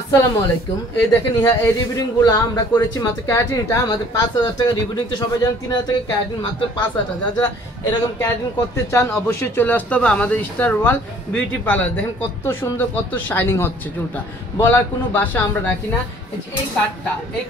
আসসালামু আলাইকুম। এই দেখেন এই রিবিডিং গুলো আমরা করেছি মাত্র ক্যারাটিনটা আমাদের 5000 টাকা রিবিডিং, তো সবাই জানেন 3000 টাকা ক্যারাটিন, মাত্র 5000 টাকা। যারা এরকম ক্যারাটিন করতে চান অবশ্যই চলে আসতে হবে আমাদের স্টার ওয়ার্ল্ড বিউটি পার্লার। দেখেন কত সুন্দর, কত শাইনিং হচ্ছে চুলটা, বলার কোনো ভাষা আমরা রাখি না। এই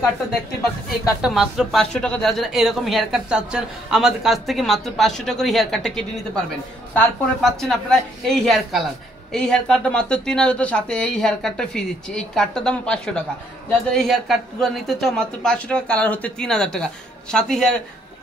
কার্ডটা দেখতে পাচ্ছেন, এই কার্ডটা মাত্র 500 টাকা। যারা এরকম হেয়ার কাট চাচ্ছেন আমাদের কাছ থেকে মাত্র 500 টাকা করে হেয়ার কাটটা কেটে নিতে পারবেন। তারপরে পাচ্ছেন আপনারা এই হেয়ার কালার, এই হেয়ার কাটটা মাত্র 3000 সাথে এই হেয়ার কাটটা ফ্রি দিচ্ছি। এই কাটটার দাম 500 টাকা। যারা এই হেয়ার কাটগুলো নিতে চাও মাত্র 500 টাকা, কালার হচ্ছে 3000 টাকা সাথে হেয়ার।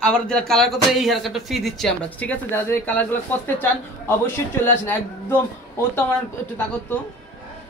আবার যারা কালার করতে এই হেয়ার কাটটা ফ্রি দিচ্ছি আমরা, ঠিক আছে? যারা এই কালারগুলো করতে চান অবশ্যই চলে আসেন একদম। ও তো আমার একটু তাকত তো,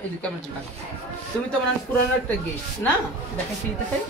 এই যে ক্যামেরা টাকা, তুমি তো আমার পুরানো একটা গেস্ট না, দেখেন ফ্রি দেখাই।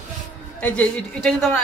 এই যে এটা কিন্তু আমার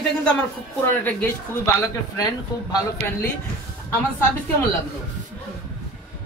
এটা কিন্তু আমার খুব পুরানো একটা গেস্ট, খুবই ভালো একটা ফ্রেন্ড, খুব ভালো ফ্রেন্ডলি। আমার সার্ভিস কেমন লাগলো?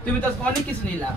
তুমি তো অনেক কিছু নিলা,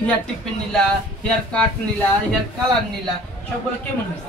হেয়ার ট্রিটমেন্ট নিলা, হেয়ার কাট নিলা, হেয়ার কালার নিলা, সবগুলো কেমন হয়েছে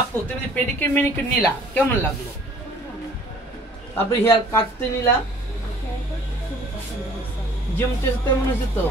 আপু? তুমি যে পেডিকিউর ম্যানিকিউর নিলা কেমন লাগলো? তারপরে হেয়ার কাটতে নিলা, জিম টেস্ট কেমন হয়েছে? তো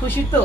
খুশি তো?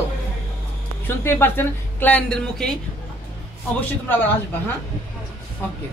শুনতেই পারছেন ক্লায়েন্টদের মুখেই। অবশ্যই তোমরা আবার আসবা, হ্যাঁ? ওকে।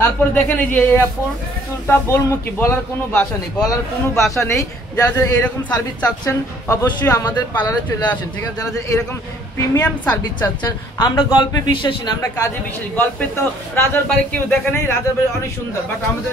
তারপরে দেখেন এই যে এই আপুর চুলটা বলমুখী, বলার কোনো ভাষা নেই, বলার কোনো ভাষা নেই। যারা যারা এরকম সার্ভিস চাচ্ছেন অবশ্যই আমাদের পার্লারে চলে আসেন, ঠিক আছে? যারা যারা এরকম প্রিমিয়াম সার্ভিস চাচ্ছেন, আমরা গল্পে বিশ্বাসী না, আমরা কাজে বিশ্বাসী। গল্পে তো রাজার বাড়ি কেউ দেখে নেই, রাজার বাড়ি অনেক সুন্দর, বাট আমাদের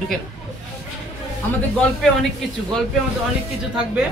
ঢুকেন আমাদের গল্পে অনেক কিছু, গল্পে আমাদের অনেক কিছু থাকবে।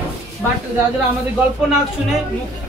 বাট যারা আমাদের গল্প না শুনে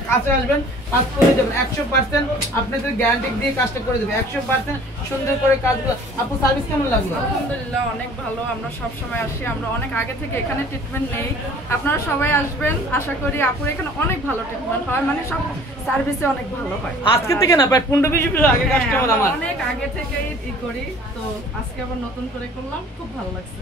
কাছে আসবেন, কাজ করে দেবেন 100%, আপনাদের গ্যারান্টি দিয়ে কাজটা করে দেবে 100% সুন্দর করে কাজগুলো। আপু সার্ভিস কেমন লাগলো? আলহামদুলিল্লাহ অনেক ভালো। আমরা সব সময় আসি, আমরা অনেক আগে থেকে এখানে ট্রিটমেন্ট নেই। আপনারা সবাই আসবেন, আশা করি আপুর এখানে অনেক ভালো ট্রিটমেন্ট হয়, মানে সব সার্ভিসে অনেক ভালো হয়। আজকে থেকে না, প্রায় 15-20 বছর আগে কাস্টমার আমার, অনেক আগে থেকেই করি, তো আজকে আবার নতুন করে করলাম, খুব ভালো লাগছে।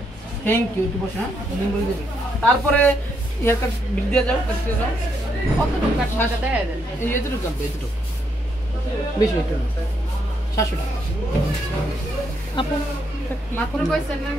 Thank you. একটু বসে, হ্যাঁ? তারপরে হেয়ার কাট দিয়ে যাও, কাটতে যাও। কতটুকু কাট টাকা দেয় দেন? এই এতটুকু কাটবে, এতটুকু বেশি একটু 700 টাকা। আপু মাত্র কইছেন না?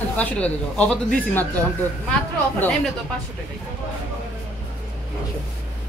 আচ্ছা 500 টাকা দিয়ে যাও। অফার তো দিয়েছি মাত্র, এখন তো মাত্র অফার এমনি তো 500 টাকাই।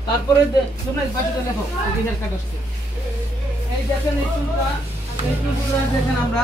তারপরে তোমরা 500 টাকা দেখো, এই হেয়ার কাট আসছে। এই দেখেন এই চুলটা, এই চুলটা দেখেন আমরা,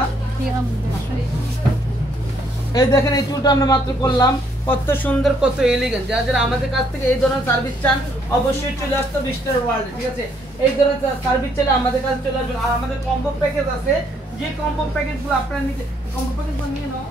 এই দেখেন এই চুলটা আমরা মাত্র করলাম, কত সুন্দর, কত এলিগেন্ট। যারা যারা আমাদের কাছ থেকে এই ধরনের সার্ভিস চান অবশ্যই চলে আসতে হবে স্টার ওয়ার্ল্ডে, ঠিক আছে? এই ধরনের সার্ভিস চাইলে আমাদের কাছে চলে আসবেন। আর আমাদের কম্বো প্যাকেজ আছে, যে কম্বো প্যাকেজগুলো আপনারা নিতে, কম্বো প্যাকেজগুলো নিয়ে নাও।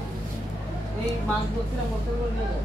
এই মাছগুলো নিয়ে যাও।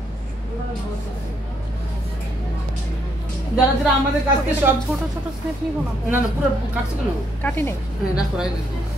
যারা যারা আমাদের কাছ থেকে সব ছোট ছোট স্ন্যাপ নিব না? না না, পুরো কাটছো কেন? কাটি নেই, রাখো,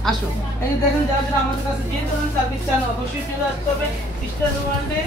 আসো। এই যে দেখেন যারা যারা আমাদের কাছে যে ধরনের সার্ভিস চান অবশ্যই চলে আসতে হবে স্টার ওয়ার্ল্ডে।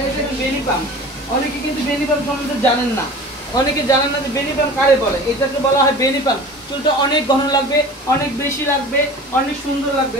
এই দেখেন বেনি পাম্প, অনেকে কিন্তু বেনি পাম্প সম্বন্ধে জানেন না, অনেকে জানেন না যে বেনি পাম্প কারে বলে। এটাকে বলা হয় বেনি পাম্প। চুলটা অনেক ঘন লাগবে, অনেক বেশি লাগবে, অনেক সুন্দর লাগবে।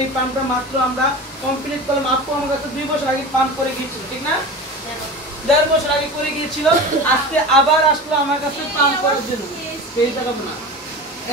এই পাম্পটা মাত্র আমরা কমপ্লিট করলাম। আপু আমার কাছে 2 বছর আগে পাম্প করে গিয়েছিল, ঠিক না? 1.5 বছর আগে করে গিয়েছিল, আজকে আবার আসলো আমার কাছে পাম্প করার জন্য। এই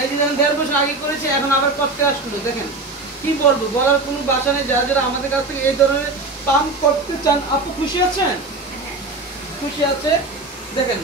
যে 1.5 বছর আগে করেছে, এখন আবার করতে আসলো। দেখেন কি বলবো, বলার কোনো ভাষা নেই। যারা যারা আমাদের কাছ থেকে এই ধরনের পাম্প করতে চান, আপু খুশি আছেন? খুশি আছে? দেখেন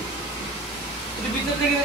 ভিতর থেকে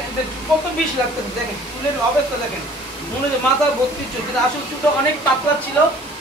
কত বিষ লাগতেছে, দেখেন চুলের অবস্থা দেখেন, মনে হচ্ছে মাথা ভর্তি চুল, কিন্তু আসলে চুলটা অনেক পাতলা ছিল,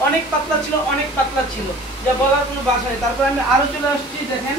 অনেক পাতলা ছিল, অনেক পাতলা ছিল, যা বলার কোনো ভাষা নেই। তারপরে আমি আরো চলে আসছি, দেখেন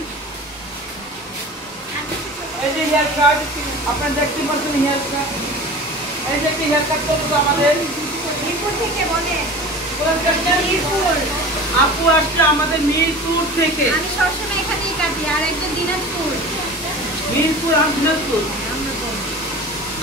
এই যে হেয়ার কাট, আপনারা দেখতে পাচ্ছেন হেয়ার কাট। এই যে একটি হেয়ার কাট করবো আমাদের মিরপুর থেকে, বলে আপু আসছে আমাদের মিরপুর থেকে। আমি সবসময় এখানেই কাটি, আর একজন দিনাজপুর। মিরপুর আর দিনাজপুর,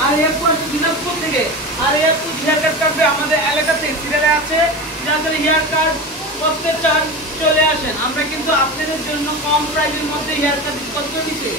আর এরপর দিনাজপুর থেকে। আর এরপর হেয়ার কাট কাটবে আমাদের এলাকাতে, সিরিয়ালে আছে। যাদের হেয়ার কাট করতে চান চলে আসেন, আমরা কিন্তু আপনাদের জন্য কম প্রাইসের মধ্যে হেয়ার কাট করতে দিচ্ছি।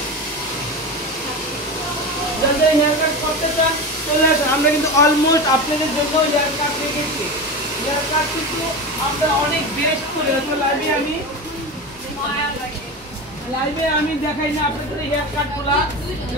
যাদের হেয়ার কাট করতে চান চলে আসেন, আমরা কিন্তু অলমোস্ট আপনাদের জন্য হেয়ার কাট রেখেছি। হেয়ার কাট কিন্তু আমরা অনেক বেস্ট করে লাইভে আমি দেখাই না আপনাদের হেয়ার কাট গুলা,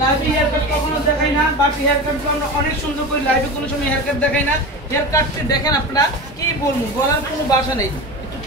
লাইভে হেয়ার কাট কখনো দেখাই না, বাট হেয়ার কাট গুলো আমরা অনেক সুন্দর করে লাইভে কোনো সময় হেয়ার কাট দেখাই না। হেয়ার কাটতে দেখেন আপনারা, কি বলবো, বলার কোনো ভাষা নেই। একটু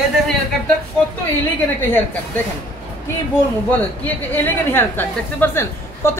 এই দেখেন হেয়ার কাটটা কত এলিগেন্ট একটা হেয়ার কাট, দেখেন কি বলবো বলেন, কি একটা এলিগেন্ট হেয়ার কাট দেখতে পাচ্ছেন।